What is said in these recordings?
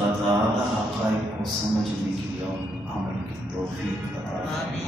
اللہ تعالی حقائق کو سمجھنے کی اور عمل کی توفیق عطا فرمائے۔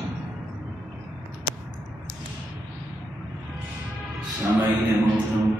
سامعین محترم،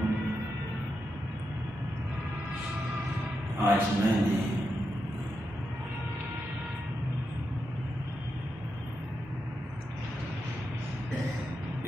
آج میں نے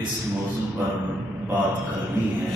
اس موضوع پر بات کرنی ہے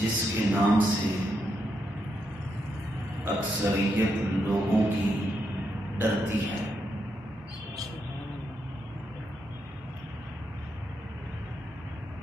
جس کے نام سے اکثریت لوگوں کی ڈرتی ہے۔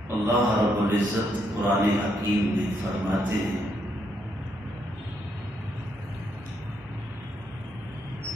اللہ رب العزت قرآن حکیم میں فرماتے ہیں،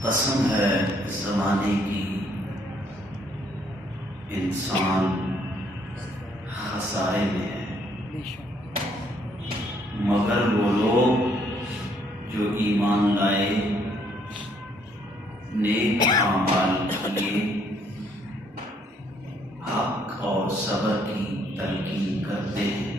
قسم ہے زمانے کی انسان خسارے میں ہے، مگر وہ لوگ جو ایمان لائے، نیک اعمال کیے، حق اور صبر کی تلقین کرتے ہیں۔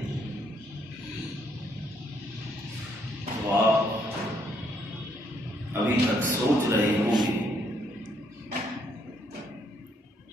تو آپ ابھی تک سوچ رہے ہوں گے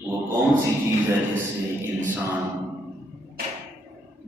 وہ کون سی چیز ہے جس سے انسان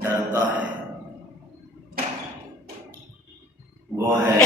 ڈرتا ہے؟ وہ ہے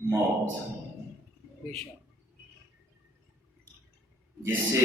موت، جس سے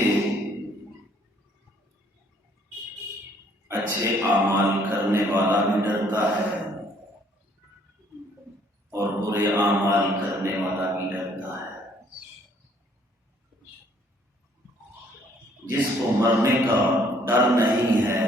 اچھے اعمال کرنے والا بھی ڈرتا ہے اور برے اعمال کرنے والا بھی ڈرتا ہے۔ جس کو مرنے کا ڈر نہیں ہے،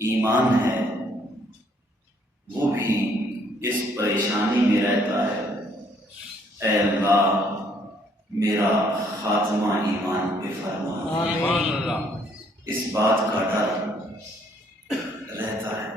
ایمان ہے، وہ بھی اس پریشانی میں رہتا ہے، اے اللہ میرا خاتمہ ایمان پہ فرما، اس بات کا ڈر رہتا ہے۔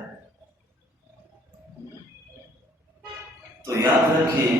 تو یاد رکھیں،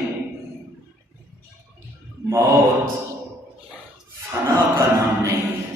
موت فنا کا نام نہیں ہے،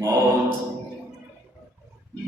موت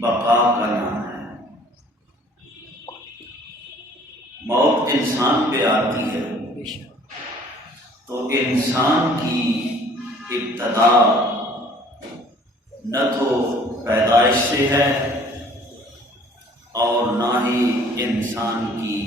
بقا کا نام ہے۔ موت انسان پہ آتی ہے تو انسان کی ابتدا نہ تو پیدائش سے ہے اور نہ ہی انسان کی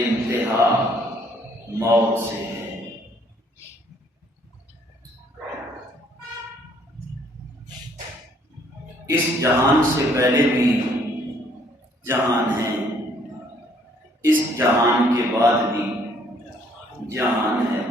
انتہا موت سے ہے۔ اس جہان سے پہلے بھی جہان ہے، اس جہان کے بعد بھی جہان ہے،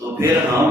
تو پھر ہم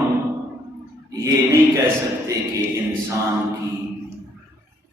یہ نہیں کہہ سکتے کہ انسان کی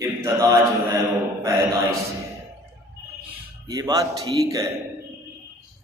ابتدا جو ہے وہ پیدائش سے ہے۔ یہ بات ٹھیک ہے،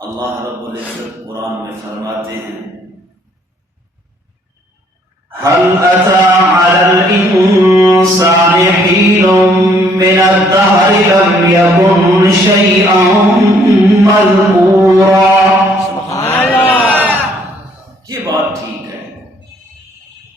اللہ رب العزت قرآن میں فرماتے ہیں، هل أتى على الإنسان حين من الدهر لم يكن شيئا مذكورا۔ یہ بات ٹھیک ہے،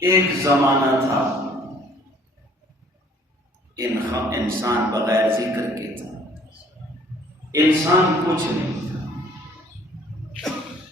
ایک زمانہ تھا انسان بغیر ذکر کے تھا، انسان کچھ نہیں تھا۔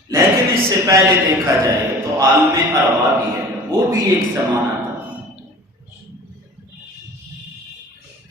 لیکن اس سے پہلے دیکھا جائے تو عالم ارواح بھی ہے، وہ بھی ایک زمانہ تھا۔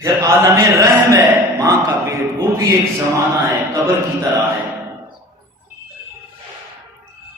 پھر عالم رحم ہے، ماں کا پیٹ، وہ بھی ایک زمانہ ہے، قبر کی طرح ہے۔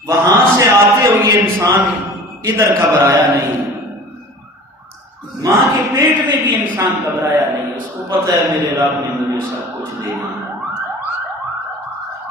وہاں سے آتے ہوئے انسان ادھر گھبرایا نہیں، ماں کے پیٹ میں بھی انسان گھبرایا نہیں، اس کو پتہ ہے میرے رب نے مجھے سب کچھ دینا ہے۔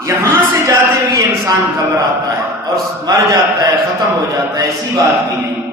یہاں سے جاتے ہوئے انسان گھبراتا ہے اور مر جاتا ہے، ختم ہو جاتا ہے، ایسی بات بھی نہیں۔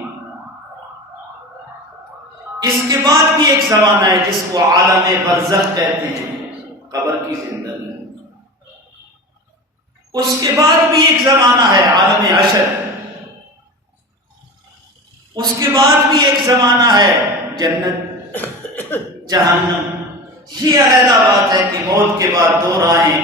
اس کے بعد بھی ایک زمانہ ہے جس کو عالم برزخ کہتے ہیں، قبر کی زندگی۔ اس کے بعد بھی ایک زمانہ ہے عالم عشر، اس کے بعد بھی ایک زمانہ ہے جنت جہنم۔ یہ علیحدہ بات ہے کہ موت کے بعد دو راہیں،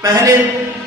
پہلے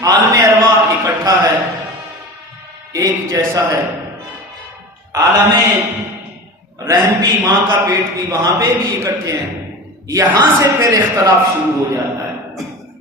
عالم ارواح اکٹھا ہے، ایک جیسا ہے، عالم رحم بھی، ماں کا پیٹ بھی، وہاں پہ بھی اکٹھے ہیں. یہاں سے پھر اختلاف شروع ہو جاتا ہے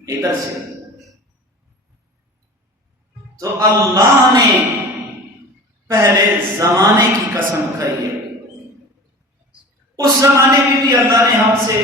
ادھر سے. تو اللہ نے پہلے زمانے کی قسم کھائی ہے. اس زمانے میں بھی اللہ نے ہم سے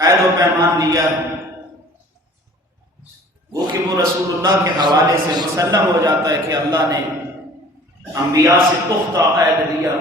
عہد و پیمان لیا ہے. وہ کہ وہ رسول اللہ کے حوالے سے مسلم ہو جاتا ہے کہ اللہ نے انبیاء سے پختہ عہد لیا.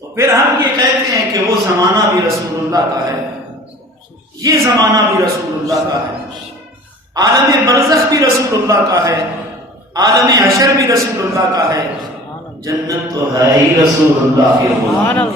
تو پھر ہم یہ کہتے ہیں کہ وہ زمانہ بھی رسول اللہ کا ہے، یہ زمانہ بھی رسول اللہ کا ہے، عالم برزخ بھی رسول اللہ کا ہے، عالم حشر بھی رسول اللہ کا ہے، جنت تو ہے ہی رسول اللہ کے غلام.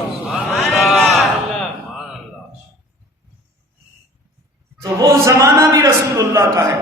تو وہ زمانہ بھی رسول اللہ کا ہے.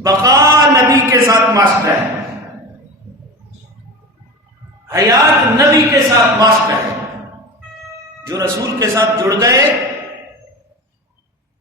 بقا نبی کے ساتھ واسطہ ہے، حیات نبی کے ساتھ واسطہ ہے. جو رسول کے ساتھ جڑ گئے،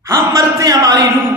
ہم مرتے ہیں، ہماری روح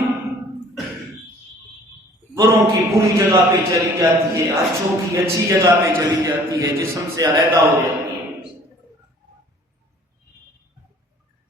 بروں کی بری جگہ پہ چلی جاتی ہے، اچھوں کی اچھی جگہ پہ چلی جاتی ہے، جسم سے علیحدہ ہو جاتی ہے.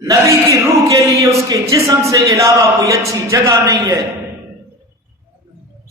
نبی کی روح کے لیے اس کے جسم سے علاوہ کوئی اچھی جگہ نہیں ہے.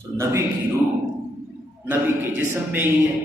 تو نبی کی روح نبی کے جسم میں ہی ہے،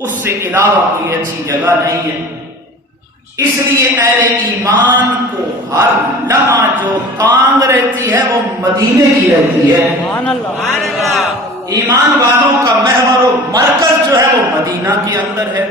اس سے علاوہ کوئی اچھی جگہ نہیں ہے. اس لیے اہل ایمان کو ہر لمحہ جو تانگ رہتی ہے وہ مدینے کی رہتی ہے. ایمان والوں کا محور و مرکز جو ہے وہ مدینہ کے اندر ہے.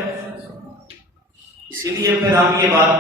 اسی لیے پھر ہم یہ بات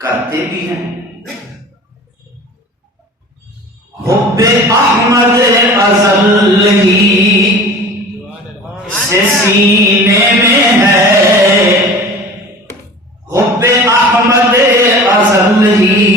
کرتے بھی ہیں. حب احمد ازل ہی سے سینے میں ہے، حب احمد ازل ہی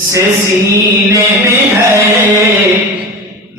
سے سینے میں ہے.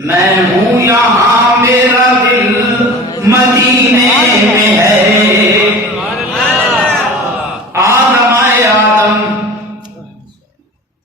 میں ہوں یہاں میرا دل مدینے میں ہے.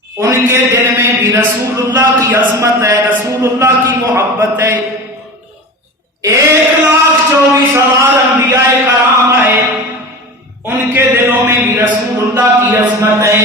ان کے دل میں بھی رسول اللہ کی عظمت ہے، رسول اللہ کی محبت ہے. 1,24,000 انبیاء کرام آئے، ان کے دلوں میں بھی رسول اللہ کی عظمت ہے.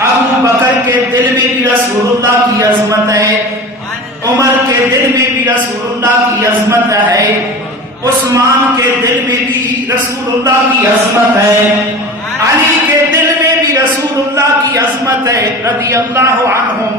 ابو بکر کے دل میں بھی رسول اللہ کی عظمت ہے، عمر کے دل میں بھی رسول اللہ کی عظمت ہے، عثمان کے دل میں بھی رسول اللہ کی عظمت ہے، علی کے دل میں بھی رسول اللہ کی عظمت ہے رضی اللہ عنہم.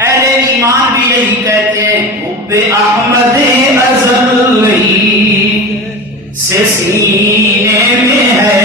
اہل ایمان بھی یہی کہتے ہیں، حب احمد ازل ہی سے سینے میں ہے.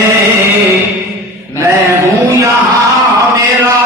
میں ہوں یہاں میرا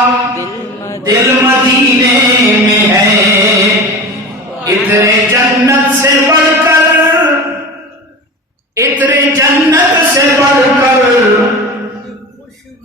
دل مدینے میں ہے. اتنے جنت سے بڑھ کر، اتنے جنت سے بڑھ کر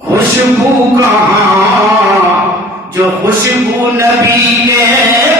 خوشبو کہاں، جو خوشبو نبی کے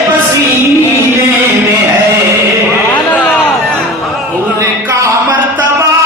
پسینے میں ہے. پھول کا مرتبہ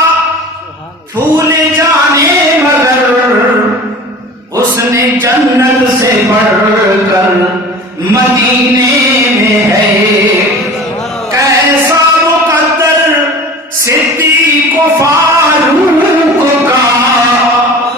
پھول جانے مگر اس نے جنت سے بڑھ کر مدینے میں ہے. کیسا مقدر صدیق و فاروق کا،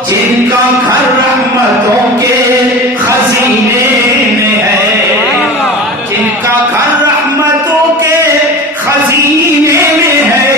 جن کا گھر رحمتوں کے خزینے میں ہے، جن کا گھر رحمتوں کے خزینے میں ہے.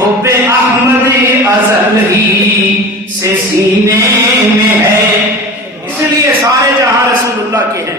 حب احمد ازل ہی سے سینے میں ہے. اس لیے سارے جہاں رسول اللہ کے ہیں.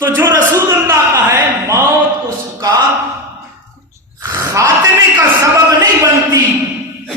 تو جو رسول اللہ کا ہے، موت اس کا خاتمے کا سبب نہیں بنتی،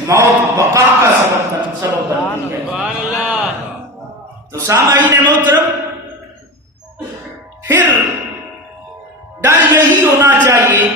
موت بقا کا سبب بنتی ہے. تو سامعین محترم، پھر ڈر یہی ہونا چاہیے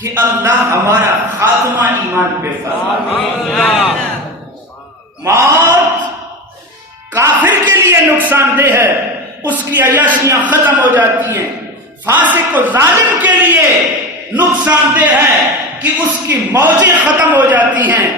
کہ اللہ ہمارا خاتمہ ایمان پہ فرمائے. موت کافر کے لیے نقصان دہ ہے، اس کی عیاشیاں ختم ہو جاتی ہیں. فاسق و ظالم کے لیے نقصان دہ ہے کہ اس کی موجیں ختم ہو جاتی ہیں.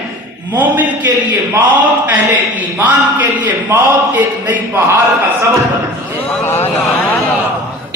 مومن کے لیے موت، اہل ایمان کے لیے موت ایک نئی بہار کا سبب بنتی ہے.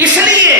اس لیے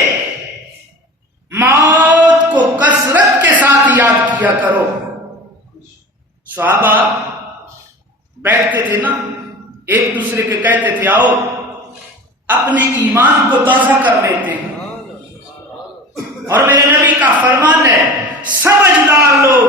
موت کو کثرت کے ساتھ یاد کیا کرو. صحابہ بیٹھتے تھے نا, ایک دوسرے کے کہتے تھے آؤ اپنے ایمان کو تازہ کر لیتے ہیں. اور میرے نبی کا فرمان ہے سمجھدار لوگ,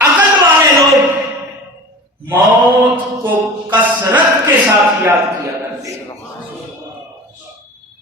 عقل والے لوگ موت کو کثرت کے ساتھ یاد کیا کرتے ہیں.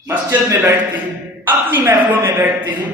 مسجد میں بیٹھتے ہیں, اپنی محفلوں میں بیٹھتے ہیں,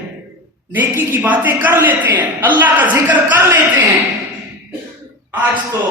نیکی کی باتیں کر لیتے ہیں, اللہ کا ذکر کر لیتے ہیں. آج تو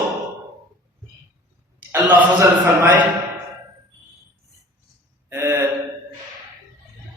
اللہ فضل فرمائے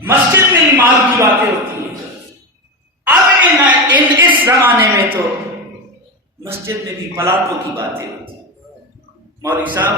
مسجد میں مال کی باتیں ہوتی ہیں. اب اس زمانے میں تو مسجد میں بھی پلاٹوں کی باتیں ہوتی ہیں. مولوی صاحب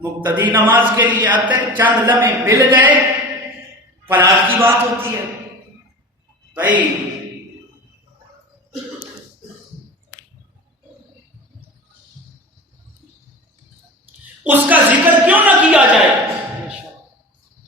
مقتدی نماز کے لیے آتے ہیں, چند لمحے مل گئے, پلاٹ کی بات ہوتی ہے. بھائی اس کا ذکر کیوں نہ کیا جائے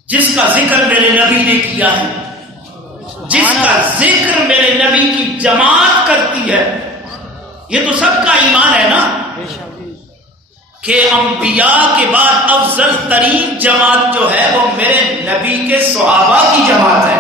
جس کا ذکر میرے نبی نے کیا ہے, جس کا ذکر میرے نبی کی جماعت کرتی ہے. یہ تو سب کا ایمان ہے نا کہ انبیاء کے بعد افضل ترین جماعت جو ہے وہ میرے نبی کے صحابہ کی جماعت ہے.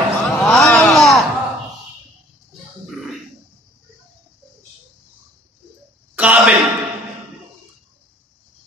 قابل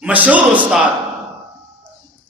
مشہور استاد,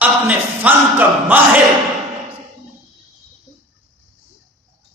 اپنے فن کا ماہر,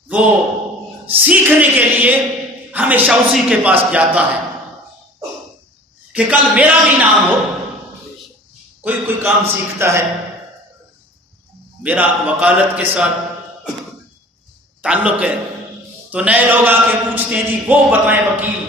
وہ سیکھنے کے لیے ہمیشہ اسی کے پاس جاتا ہے کہ کل میرا بھی نام ہو. کوئی کام سیکھتا ہے, میرا وکالت کے ساتھ تعلق ہے, تو نئے لوگ آ کے پوچھتے ہیں جی وہ بتائیں وکیل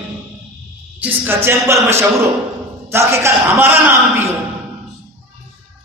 جس کا چیمبر مشہور ہو تاکہ کل ہمارا نام بھی ہو.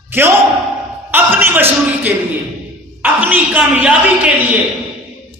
کیوں؟ اپنی مشہوری کے لیے, اپنی کامیابی کے لیے.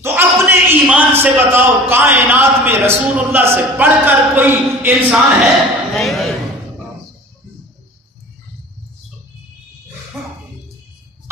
تو اپنے ایمان سے بتاؤ کائنات میں رسول اللہ سے بڑھ کر کوئی انسان ہے؟ نہیں.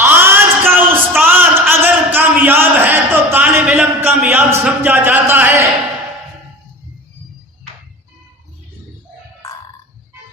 آج کا استاد اگر کامیاب ہے تو طالب علم کامیاب سمجھا جاتا ہے.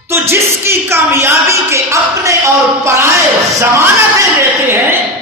تو جس کی کامیابی کے اپنے اور پرائے ضمانتیں دیتے ہیں,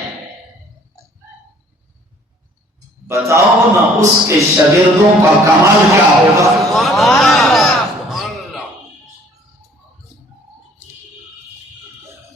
بتاؤ نا اس کے شاگردوں کا کمال کیا ہوگا.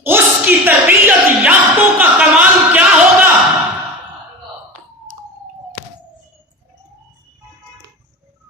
اس کی تربیت یافتوں کا کمال کیا ہوگا.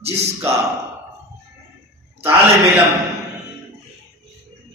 جس کا طالب علم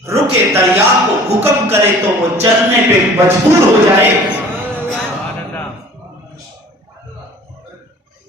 رکے دریا کو حکم کرے تو وہ چلنے پہ مجبور ہو جائے.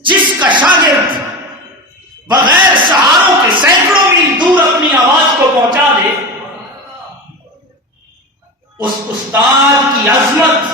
جس کا شاگرد بغیر سہاروں کے سینکڑوں میل دور اپنی آواز کو پہنچا دے, اس استاد کی عظمت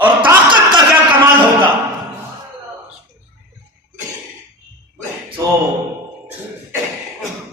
اور طاقت کا کیا کمال ہوگا. تو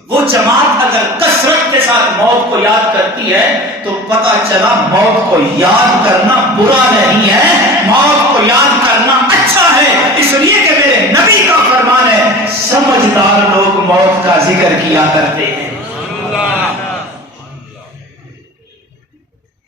وہ جماعت اگر کثرت کے ساتھ موت کو یاد کرتی ہے تو پتہ چلا موت کو یاد کرنا برا نہیں ہے, موت کو یاد کرنا اچھا ہے. اس لیے کہ میرے نبی کا فرمان ہے سمجھدار لوگ موت کا ذکر کیا کرتے ہیں.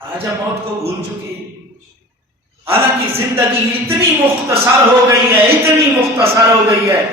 آج ہم موت کو بھول چکے ہیں. حالانکہ زندگی اتنی مختصر ہو گئی ہے, اتنی مختصر ہو گئی ہے.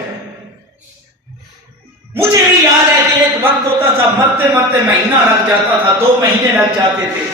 مجھے بھی یاد ہے کہ ایک وقت ہوتا تھا مرتے مرتے مہینہ لگ جاتا تھا, 2 مہینے لگ جاتے تھے,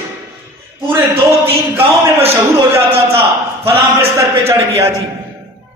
پورے 2-3 گاؤں میں مشہور ہو جاتا تھا فلاں بستر پہ چڑھ گیا جی,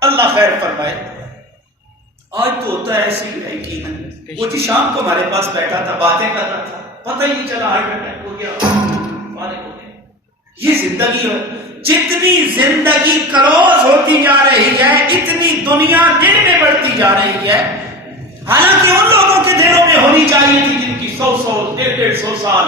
اللہ خیر فرمائے. آج تو ہوتا ہے ایسی ہے کہ وہ جی شام کو ہمارے پاس بیٹھا تھا, باتیں کر رہا تھا, پتہ ہی نہیں چلا ہارٹ اٹیک ہو گیا, فارغ ہو گیا. یہ زندگی ہے. جتنی زندگی کروز ہوتی جا رہی ہے اتنی دنیا دن میں بڑھتی جا رہی ہے. حالانکہ ان لوگوں کے دلوں میں ہونی چاہیے تھی جن کی 100 150 سال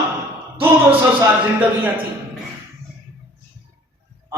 200 سال زندگیاں تھیں.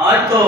آج تو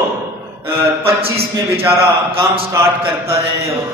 25 میں بیچارہ کام سٹارٹ کرتا ہے اور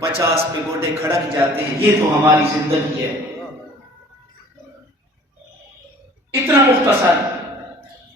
50 پہ گوڈے کھڑک جاتے ہیں. یہ تو ہماری زندگی ہے, اتنا مختصر.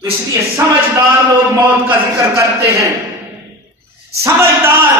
تو اس لیے سمجھدار لوگ موت کا ذکر کرتے ہیں, سمجھدار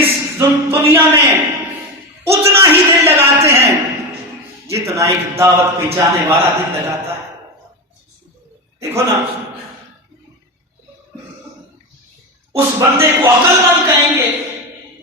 اس دنیا میں اتنا ہی دل لگاتے ہیں جتنا ایک دعوت پہ جانے والا دل لگاتا ہے. دیکھو نا، اس بندے کو عقل مند کہیں گے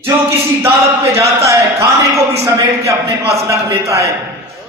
جو کسی دعوت پہ جاتا ہے، کھانے کو بھی سمیٹ کے اپنے پاس رکھ لیتا ہے،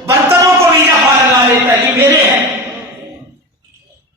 برتنوں کو بھی جفا لگا لیتا ہے، یہ میرے ہیں.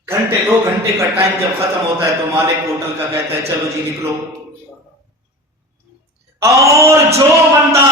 گھنٹے 2 گھنٹے کا ٹائم جب ختم ہوتا ہے تو مالک ہوٹل کا کہتا ہے چلو جی نکلو. اور جو بندہ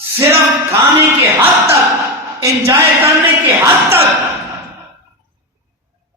صرف کھانے کے حد تک، انجوائے کرنے کے حد تک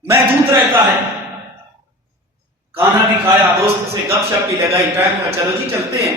محدود رہتا ہے، کھانا بھی کھایا، دوست سے گپ شپ بھی لگائی، ٹائم کا چلو جی چلتے ہیں،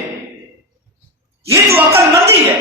یہ تو عقل مندی ہے.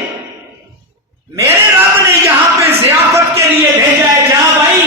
میرے رب نے یہاں پہ ضیافت کے لیے بھیجا ہے، جا بھائی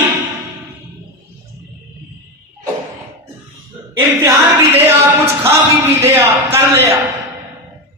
امتحان بھی لیا، کچھ کھا بھی لیا، کر لیا،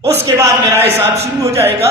اس کے بعد میرا حساب شروع ہو جائے گا.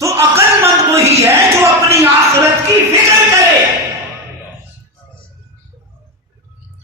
تو عقل مند وہی ہے جو اپنی آخرت کی فکر کرے،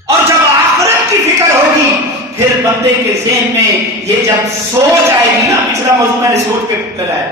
اور جب آخرت کی فکر ہوگی پھر بندے کے ذہن میں یہ جب سوچ آئے گی نا، پچھلا موضوع میں نے سوچ پہ لگایا،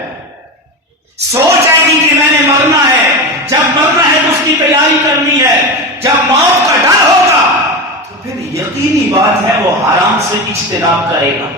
سوچ آئے گی کہ میں نے مرنا ہے، جب مرنا ہے تو اس کی تیاری کرنی ہے، جب موت کا ڈر ہوگا تو پھر یقینی بات ہے وہ حرام سے اجتناب کرے گا.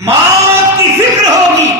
موت کی فکر ہوگی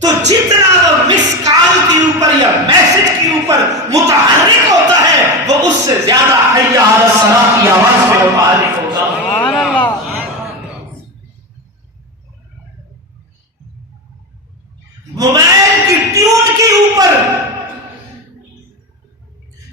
تو جتنا وہ مسکال کے اوپر یا میسج کے اوپر متحرک ہوتا ہے وہ اس سے زیادہ حی علی الصلاۃ کی آواز میں متحرک ہوگا. سبحان اللہ. موبائل کی ٹیون کے اوپر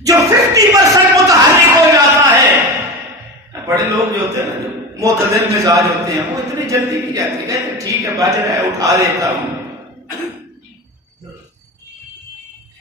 جو 50% متحرک ہو جاتا ہے، بڑے لوگ جو ہوتے ہیں نا، جو معتدل مزاج ہوتے ہیں، وہ اتنی جلدی نہیں جاتے، کہتے ہیں ٹھیک ہے بج رہا ہے اٹھا دیتا ہوں.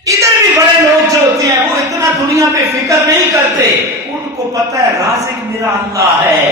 ادھر بھی بڑے لوگ جو ہوتے ہیں وہ اتنا دنیا پہ فکر نہیں کرتے، ان کو پتہ ہے رازق میرا اللہ ہے،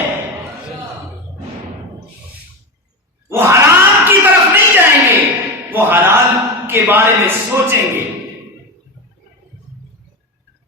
وہ حرام کی طرف نہیں جائیں گے، وہ حلال کے بارے میں سوچیں گے.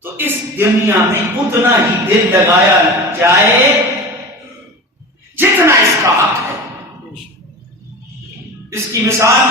تو اس دنیا میں اتنا ہی دل لگایا جائے جتنا اس کا حق ہے. اس کی مثال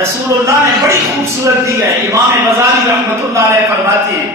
رسول اللہ نے بڑی خوبصورت دی ہے. امام غزالی رحمۃ اللہ علیہ فرماتے ہیں،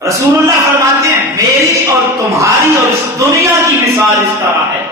رسول اللہ فرماتے ہیں میری اور تمہاری اور اس دنیا کی مثال اس طرح ہے.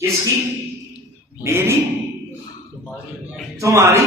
کس کی؟ میری، تمہاری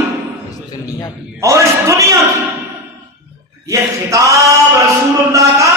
اور اس دنیا کی. یہ خطاب رسول اللہ کا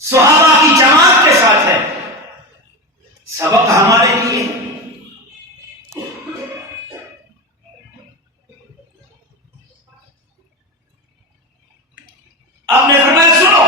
صحابہ کی جماعت کے ساتھ ہے، سبق ہمارے لیے. اب نے فرمایا سنو،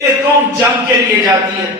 ایک قوم جنگ کے لیے جاتی ہے،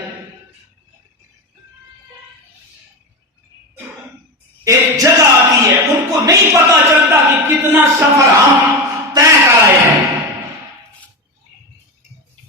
ایک جگہ آتی ہے، ان کو نہیں پتا چلتا کہ کتنا سفر ہم طے کر رہے ہیں،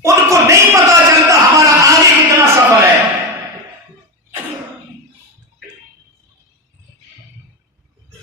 ان کو نہیں پتا چلتا ہمارا آگے کتنا سفر ہے.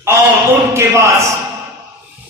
اور ان کے پاس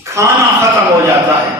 کھانا ختم ہو جاتا ہے،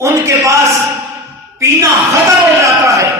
ان کے پاس پینا ختم ہو جاتا ہے،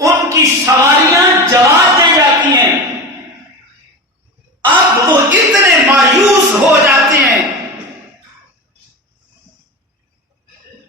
ان کی سواریاں جواب دے جاتی ہیں. اب وہ اتنے مایوس ہو جاتے ہیں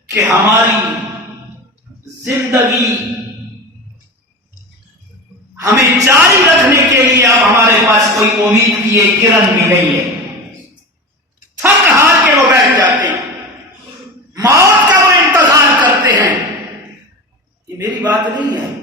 کہ ہماری زندگی ہمیں جاری رکھنے کے لیے اب ہمارے پاس کوئی امید کی ایک کرن بھی نہیں ہے. تھک ہار کے وہ بیٹھ جاتے ہیں، موت کا وہ انتظار کرتے ہیں. یہ میری بات نہیں ہے،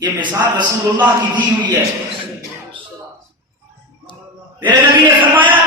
یہ مثال رسول اللہ کی دی ہوئی ہے. میرے نبی نے فرمایا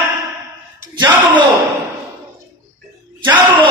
جب وہ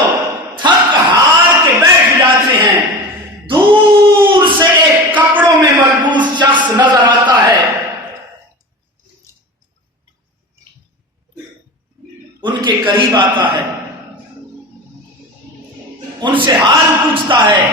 تھک ہار کے بیٹھ جاتے ہیں، دور سے ایک کپڑوں میں ملبوس شخص نظر آتا ہے، ان کے قریب آتا ہے، ان سے حال پوچھتا ہے.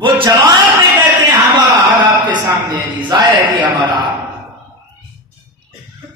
وہ جواب میں کہتے ہیں ہمارا حال آپ کے سامنے ہے جی، ظاہر ہے کہ ہمارا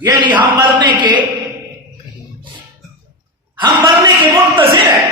یعنی ہم مرنے کے منتظر ہیں،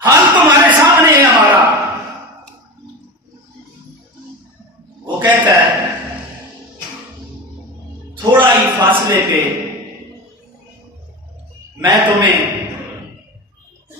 حال تمہارے سامنے ہے ہمارا۔ وہ کہتا ہے تھوڑا ہی فاصلے پہ میں تمہیں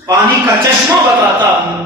پانی کا چشمہ بتاتا ہوں،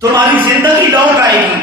تمہاری زندگی لوٹ آئے گی،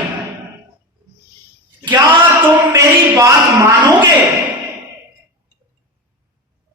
کیا تم میری بات مانو گے؟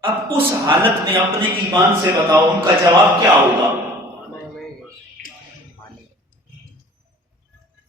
اب اس حالت میں اپنے ایمان سے بتاؤ ان کا جواب کیا ہوگا؟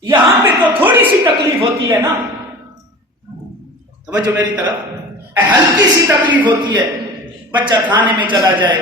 یہاں پہ تو تھوڑی سی تکلیف ہوتی ہے نا، توجہ میری طرف، ہلکی سی تکلیف ہوتی ہے، بچہ تھانے میں چلا جائے،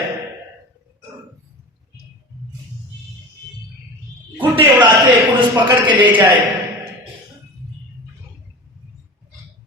گڈے اڑاتے پولیس پکڑ کے لے جائے،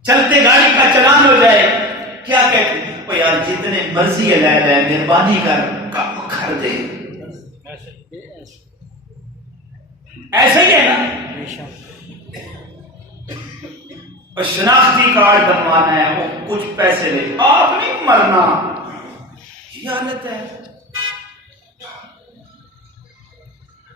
چلتے گاڑی کا چلان ہو جائے، کیا کہتے ہیں او یار جتنے مرضی ہے لے لے، مہربانی کر کم کر دے، ایسا ہی ہے نا؟ اور شناختی کارڈ بنوانا ہے، وہ کچھ پیسے لے، آپ نہیں مرنا، یہ حالت ہے۔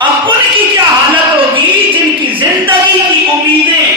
اب ان کی کیا حالت ہوگی جن کی زندگی کی امیدیں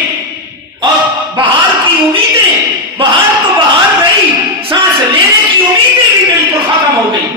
اور بہار کی امیدیں، بہار تو بہار رہی، سانس لینے کی امیدیں بھی بالکل ختم ہو گئی۔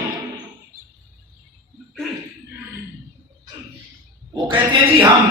وہ کہتے ہیں جی ہم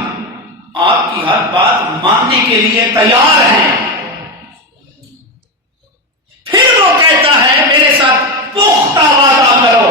آپ کی ہر بات ماننے کے لیے تیار ہیں۔ پھر وہ کہتا ہے میرے ساتھ پختہ وعدہ کرو،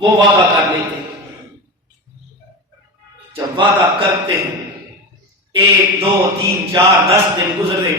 وہ وعدہ کر لیتے ہیں۔ جب وعدہ کرتے ہیں 1 2 3 4 10 دن گزرے،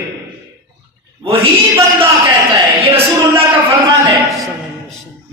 وہی بندہ کہتا ہے، یہ رسول اللہ کا فرمان ہے،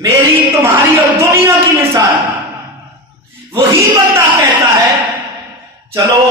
میری تمہاری اور دنیا کی مثال، وہی بندہ کہتا ہے چلو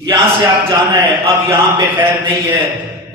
یہاں سے آپ جانا ہے، اب یہاں پہ خیر نہیں ہے،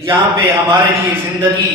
یہاں پہ ہمارے لیے زندگی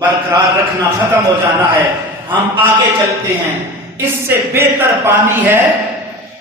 برقرار رکھنا ختم ہو جانا ہے، ہم آگے چلتے ہیں، اس سے بہتر پانی ہے،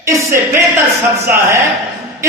اس سے بہتر سبزہ ہے،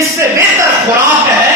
اس سے بہتر خوراک ہے،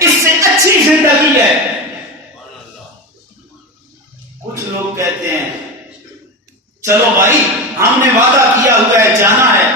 اس سے اچھی زندگی ہے۔ کچھ لوگ کہتے ہیں چلو بھائی ہم نے وعدہ کیا ہوا ہے، جانا ہے،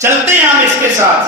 چلتے ہیں ہم اس کے ساتھ۔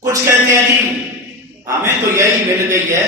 کچھ کہتے ہیں جی ہمیں تو یہی مل گئی ہے،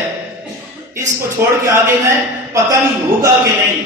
اس کو چھوڑ کے آگے جائیں پتہ نہیں ہوگا کہ نہیں۔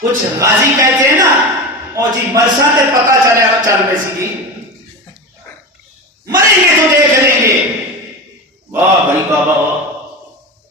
کچھ غازی کہتے ہیں نا اور جی مرسا تے پتہ چل بیسی گی، مریں گے تو دیکھ لیں گے۔ واہ بھائی بابا واہ،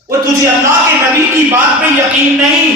وہ تجھے اللہ کے نبی کی بات پہ یقین نہیں؟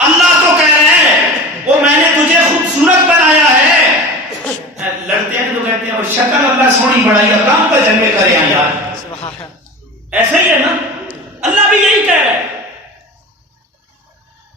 اللہ تو کہہ رہے ہیں وہ میں نے تجھے خوبصورت بنایا ہے۔ لڑتے ہیں تو کہتے ہیں اور شکل اللہ سونی بڑھائی ہے، کام کا جنگے کرے ہیں یار، ایسا ہی ہے نا؟ اللہ بھی یہی کہہ رہا ہے،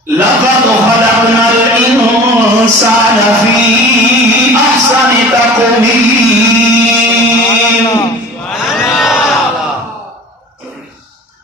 لَقَدْ خَلَقْنَا الْإِنسَانَ فِي أَحْسَنِ تَقْوِيمٍ۔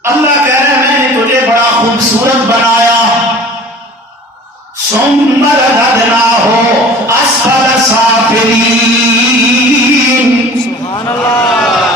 اللہ کہہ رہا ہے میں نے تجھے بڑا خوبصورت بنایا۔ ثُمَّ رَدَدْنَاهُ أَسْفَلَ سَافِلِينَ۔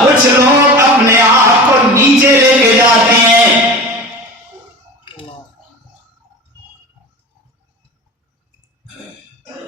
کچھ لوگ اپنے آپ کو نیچے لے کے جاتے ہیں،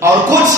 اور کچھ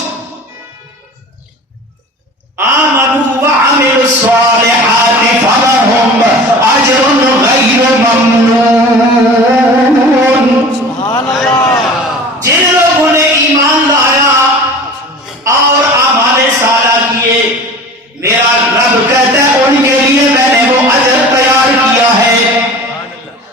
آمنوا وعملوا الصالحات فلهم اجر غیر ممنون۔ جن لوگوں نے ایمان لایا اور اعمال صالحہ کیے، میرا رب کہتا ہے ان کے لیے میں نے وہ اجر تیار کیا ہے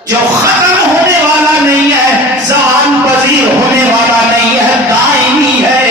جو ختم ہونے والا نہیں ہے، زوال پذیر ہونے والا نہیں ہے، دائمی ہے۔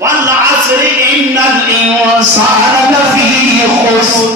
والعصر ان الانسان لفی خسر۔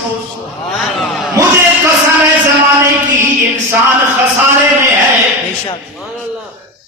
مجھے قسم ہے زمانے کی، انسان خسارے میں ہے۔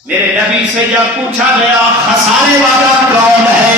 میرے نبی سے جب پوچھا گیا خسارے والا کون ہے،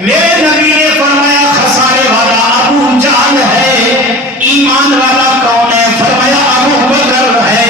میرے نبی نے فرمایا خسارے والا ابو جہل ہے۔ ایمان والا کون ہے؟ فرمایا ابو بکر ہے۔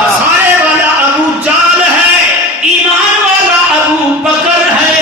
خسارے والا ابو جہل ہے، ایمان والا ابو بکر ہے۔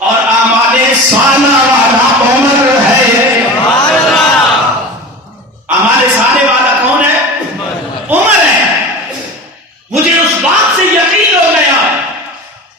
اور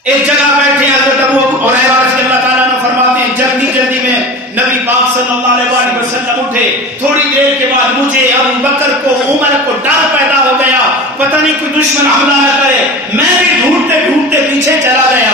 ایک جگہ بیٹھے حضرت ابو ہریرہ رضی اللہ تعالیٰ عنہ فرماتے ہیں جلدی جلدی میں نبی پاک صلی اللہ علیہ وسلم اٹھے. تھوڑی دیر کے بعد مجھے ابو بکر کو عمر کو ڈر پیدا ہو گیا, پتہ نہیں کوئی دشمن حملہ نہ کرے. میں بھی ڈھونڈتے ڈھونڈتے پیچھے چلا گیا.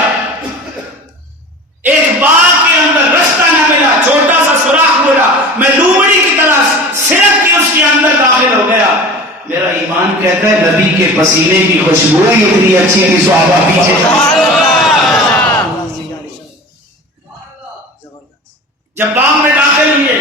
ایک باغ کے اندر رستہ نہ ملا, چھوٹا سا سوراخ ملا, میں لومڑی کی طرح سرک کے اس کے اندر داخل ہو گیا. میرا ایمان کہتا ہے نبی کے پسینے کی خوشبو اتنی اچھی تھی, صحابہ پیچھے جب باغ میں داخل ہوئے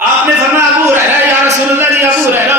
آپ نے فرمایا ابو ہریرہ یا رسول اللہ, جی ابو ہریرہ.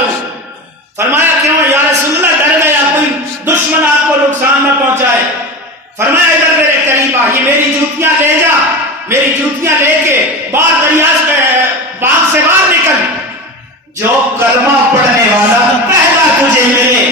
فرمایا کیوں یا رسول اللہ, ڈر گیا کوئی دشمن آپ کو نقصان نہ پہنچائے. فرمایا ادھر میرے قریب آ, یہ میری جوتیاں لے جا, میری جوتیاں لے کے باہر دریاز باغ سے باہر نکل. جو کلمہ پڑھنے والا پہلا تجھے ملے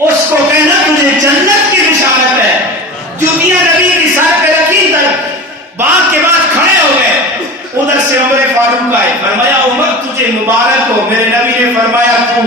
اس کو کہنا تجھے جنت کی بشارت ہے. جوتیاں نبی کی سر پہ رکھی, در باغ کے بعد کھڑے ہو گئے. ادھر سے عمر فاروق آئے, فرمایا عمر تجھے مبارک ہو. میرے نبی نے فرمایا تو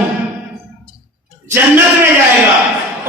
جنت میں جائے گا.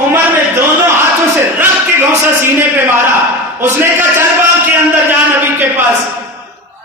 عمر نے دونوں ہاتھوں سے رکھ کے گھونسا سینے پہ مارا. اس نے کہا چل باغ کے اندر جا نبی کے پاس.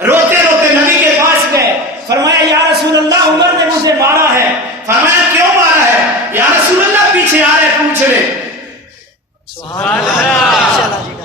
روتے روتے نبی کے پاس گئے. فرمایا یا رسول اللہ عمر نے مجھے مارا ہے. فرمایا کیوں مارا ہے؟ یا رسول اللہ پیچھے آ رہے, پوچھ لے.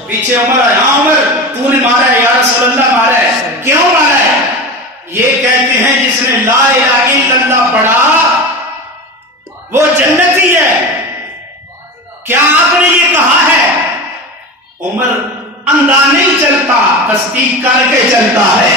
پیچھے عمر آئے, ہاں عمر تو نے مارا ہے. یا رسول اللہ مارا ہے. کیوں مارا ہے؟ یہ کہتے ہیں جس نے لا الہ الا اللہ پڑھا وہ جنتی ہے. کیا آپ نے یہ کہا ہے؟ عمر اندھا نہیں چلتا, تصدیق کر کے چلتا ہے.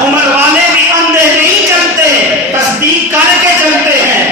عمر والے بھی اندھے نہیں چلتے, تصدیق کر کے چلتے ہیں.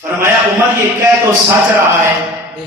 فرمایا عمر یہ کہہ تو سچ رہا ہے.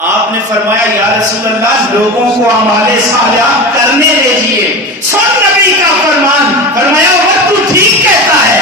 آپ نے فرمایا یا رسول اللہ لوگوں کو اعمال صالحہ کرنے دیجیے. سن نبی کا فرمان. فرمایا عمر تو ٹھیک کہتا ہے.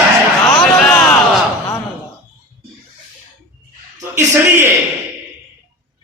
تو اس لیے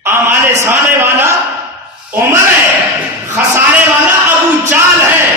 اعمال صالح والا عمر ہے, خسارے والا ابو جہل ہے,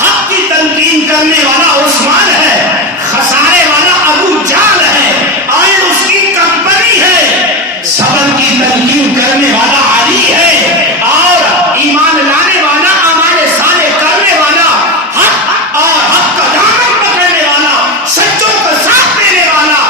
حق کی تلقین کرنے والا عثمان ہے, خسارے والا ابو جہل ہے, آئے اس کی کمپنی ہے, صبر کی تلقین کرنے والا علی ہے, اور ایمان لانے والا اعمال صالح کرنے والا, حق اور حق کا دامن پکڑنے والا, سچوں کا ساتھ دینے والا.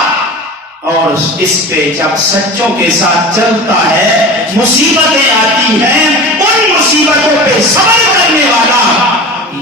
اور اس پہ جب سچوں کے ساتھ چلتا ہے مصیبتیں آتی ہیں, ان مصیبتوں پہ صبر کرنے والا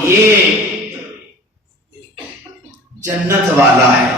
یہ جنت والا ہے.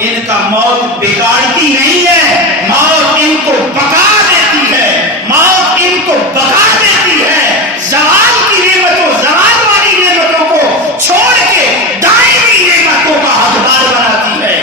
ان کا موت بگاڑتی نہیں ہے, موت ان کو پکا دیتی ہے, موت ان کو پکا دیتی ہے. زوال کی نعمتوں, زوال والی نعمتوں کو چھوڑ کے دائمی نعمتوں کا حقدار بناتی ہے.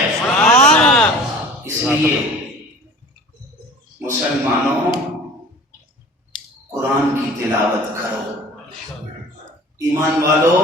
اس لیے مسلمانوں قرآن کی تلاوت کرو. ایمان والو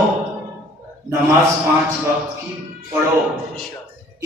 نماز 5 وقت کی پڑھو.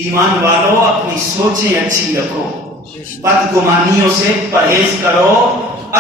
ایمان والو اپنی سوچیں اچھی رکھو, بدگمانیوں سے پرہیز کرو.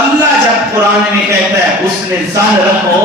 اللہ جب قرآن میں کہتا ہے اس نے ظن رکھو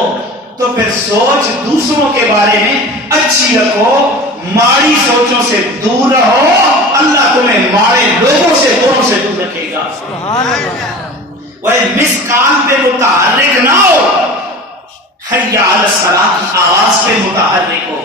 تو پھر سوچ دوسروں کے بارے میں اچھی رکھو, ماڑی سوچوں سے دور رہو. اللہ تمہیں ماڑے لوگوں سے دونوں سے دور رکھے گا. وہ مسکان پہ متحرک نہ ہو, حی علی الصلاۃ کی آواز پہ متحرک ہو.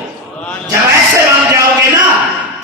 جب ایسے بن جاؤ گے نا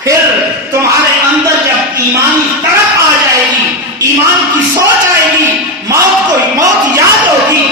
پھر تمہارے اندر جب ایمانی طرف آ جائے گی, ایمان کی سوچ آئے گی, موت کو موت یاد ہوگی,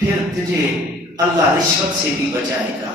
پھر تجھے اللہ رشوت سے بھی بچائے گا,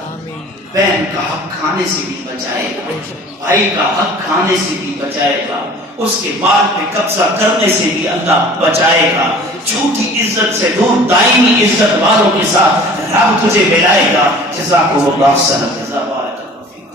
بہن کا حق کھانے سے بھی بچائے گا, بھائی کا حق کھانے سے بھی بچائے گا, اس کے مال پہ قبضہ کرنے سے بھی اللہ بچائے گا. جھوٹی عزت سے دور دائمی عزت والوں کے ساتھ رب تجھے ملائے گا. جزاکم اللہ خیرا.